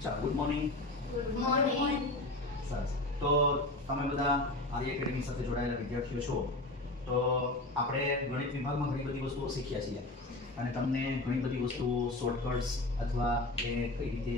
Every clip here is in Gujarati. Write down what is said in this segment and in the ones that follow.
ચાલો, ગુડ મોર્નિંગ. Good morning. સરસ. તો તમે બધા આર્ય એકેડમી સાથે જોડાયેલા વિદ્યાર્થીઓ છો. તો આપણે ગણિત વિભાગમાં ઘણી બધી વસ્તુઓ શીખ્યા છીએ અને તમને ઘણી બધી વસ્તુઓ શોર્ટકટ્સ અથવા એ કઈ રીતે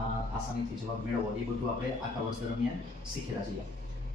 આસાનીથી જવાબ મેળવવો એ બધું આપણે આખા વર્ષ દરમિયાન શીખેલા છીએ.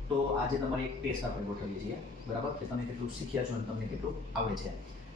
તો આજે તમારી એક ટેસ્ટ આપણે ગોઠવીએ છીએ, બરાબર, કે તમે કેટલું શીખ્યા છો અને તમને કેટલું આવડે છે.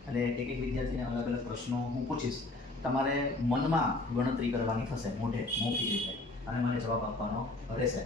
અને એક એક વિદ્યાર્થીને અલગ અલગ પ્રશ્નો હું પૂછીશ. તમારે મનમાં ગણતરી કરવાની થશે, મોઢે મૌખિક રીતે, અને મને જવાબ આપવાનો રહેશે.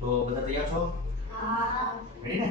તો બધા તૈયાર છો? હા. રેડી ને?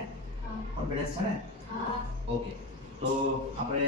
કોન્ફિડન્સ છે ને? હા. ઓકે. તો આપણે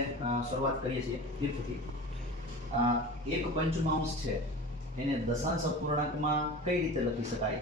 શરૂઆત કરીએ છીએ તીર્થથી. એક પંચમાંશ છે એને દશાંશ અપૂર્ણાંકમાં કઈ રીતે લખી શકાય?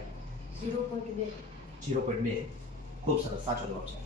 0.2. 0.2. ખૂબ સરસ, સાચો જવાબ છે.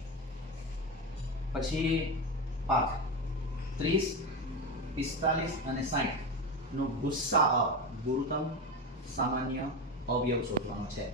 પછી પાઠ 30, 45 અને 60 નો ગુસ્સા ગુરુત્તમ સામાન્ય અવયવ શોધવાનો છે.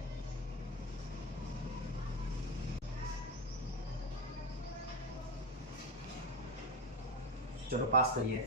ચલો પાસ કરીએ.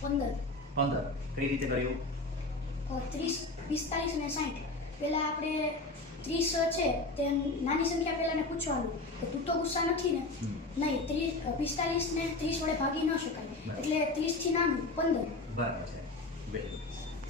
15 કઈ રીતે કર્યું? 30, 45 અને 60. પહેલા આપણે 30 છે તે નાની સંખ્યા પહેલાને પૂછવાનું કે તું તો ગુસ્સા નથી ને? નહીં, 45 ને 30 વડે ભાગી ન શકાય, એટલે 30 થી નાનું 15. બરાબર છે, વેરી ગુડ,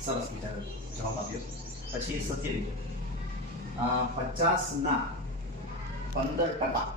સરસ વિચાર જવાબ આપ્યો. પછી 27, 50 ના 15%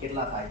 કેટલા થાય?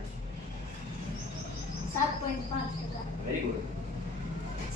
7.5%. વેરી ગુડ,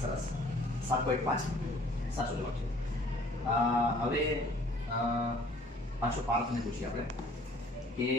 સરસ, 7.5 સાચો જવાબ છે. હવે પાછો પાર્થને પૂછીએ આપણે કે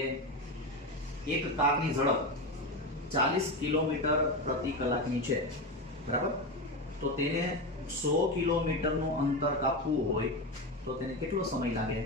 એક કારની ઝડપ 40 કિલોમીટર પ્રતિ કલાકની છે, બરાબર, તો તેને 100 કિલોમીટરનું અંતર કાપવું હોય તો તેને કેટલો સમય લાગે?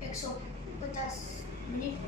150 મિનિટ.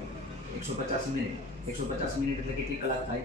150 મિનિટ. 150 મિનિટ એટલે કેટલી કલાક થાય?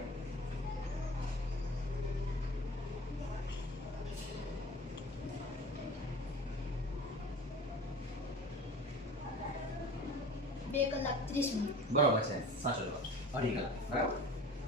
2 કલાક 30 મિનિટ. બરાબર છે, સાચો જવાબ છે. 2.5 કલાક, બરાબર,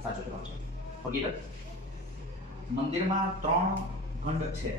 સાચો જવાબ છે. હકીકત મંદિરમાં 3 ઘંટ છે,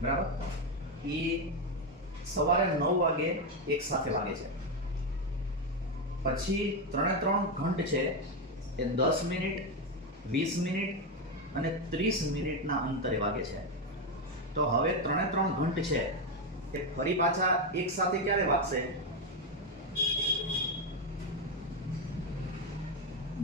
બરાબર, એ સવારે 9 વાગે એક સાથે વાગે છે. પછી 3 ઘંટ છે એ 10 મિનિટ, 20 મિનિટ અને 30 મિનિટના અંતરે વાગે છે. તો હવે 3 ઘંટ છે એ ફરી પાછા એક સાથે ક્યારે વાગશે?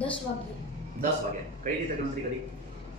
10 વાગે. 10 વાગે. કઈ રીતે ગણતરી કરી?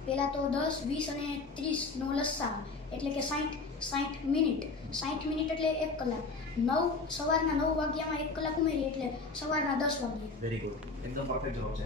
પહેલા તો 10, 20 અને 30 નો લસા એટલે કે 60 મિનિટ. 60 મિનિટ એટલે 1 કલાક. સવારના 9 વાગ્યામાં 1 કલાક ઉમેરી એટલે સવારના 10 વાગે. વેરી ગુડ, એકદમ પરફેક્ટ જવાબ છે.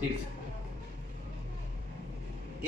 તીર્થ,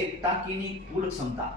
એક ટાંકીની કુલ ક્ષમતા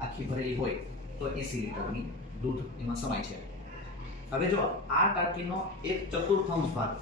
આખી ભરેલી હોય તો 80 લીટરની દૂધ એમાં સમાય છે. હવે જો આ ટાંકીનો 1/4 ભાગ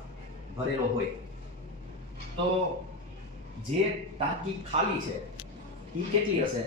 ભરેલો હોય તો જે ટાંકી ખાલી છે એ કેટલી હશે?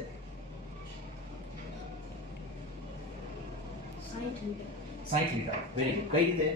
60 લીટર. 60 લીટર. Very good. કઈ રીતે?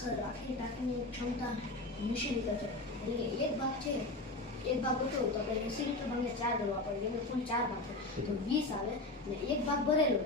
સર, આખી ટાંકીની ક્ષમતા 80 લીટર છે. એટલે એક ભાગ છે, એક ભાગ હતો તો આપણે 80 લીટર ભાગને 4 કરવા પડે, એટલે કુલ 4 ભાગ છે તો 20 આવે. અને એક ભાગ ભરેલો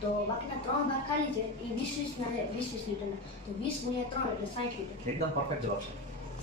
તો બાકીના 3 ભાગ ખાલી છે એ 20 ના છે, 20 લીટરના, તો 20 ગુણ્યા 3 એટલે 60 લીટર. એકદમ પરફેક્ટ જવાબ છે.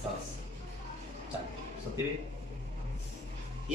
સરસ. ચાલો, સત્યવી,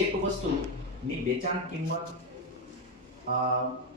એક વસ્તુની વેચાણ કિંમત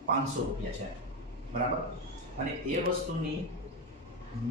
500 રૂપિયા છે, બરાબર, અને એ વસ્તુની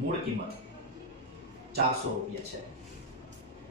મૂળ કિંમત 400 રૂપિયા છે.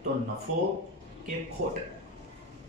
તો નફો કે ખોટ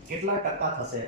કેટલા ટકા થશે?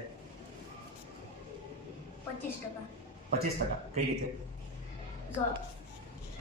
25%. 25%. કઈ રીતે? જો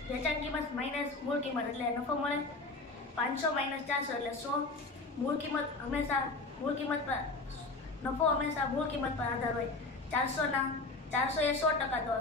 વેચાણ કિંમત માઇનસ મૂળ કિંમત એટલે નફો મળે. 500 માઇનસ 400 એટલે 100. મૂળ કિંમત હંમેશા મૂળ કિંમત પર નફો હંમેશા મૂળ કિંમત પર આધાર હોય. 400 એ 100% તો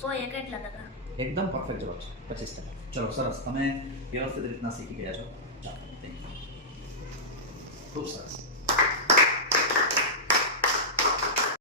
100 એ કેટલા ટકા? એકદમ પરફેક્ટ જવાબ છે, 25%. ચલો, સરસ, તમે વ્યવસ્થિત રીતના શીખી ગયા છો. ચાલો, થેન્ક યુ, ખૂબ સરસ.